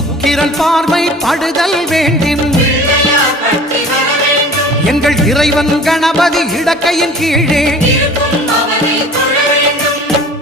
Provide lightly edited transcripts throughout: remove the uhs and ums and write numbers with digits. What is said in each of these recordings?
சுக்கிரன் பார்வை படுதல் வேண்டின் எங்கள் இறைவன் கணபதி இடக்கையின் கீழே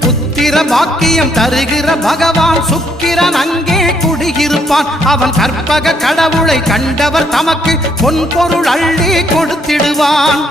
புத்திர பாக்கியம் தருகிற பகவான் சுக்கிரன் அங்கே குடியிருப்பான். அவன் கற்பக கடவுளை கண்டவர் தமக்கு பொன் பொருள் அள்ளி கொடுத்திடுவான்.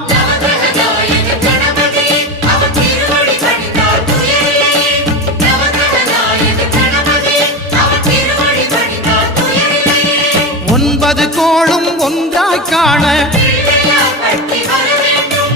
ஒன்பது கோளும் ஒன்றாய் காண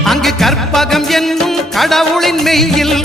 அங்கு கற்பகம் என்னும் கடவுளின் மெய்யில்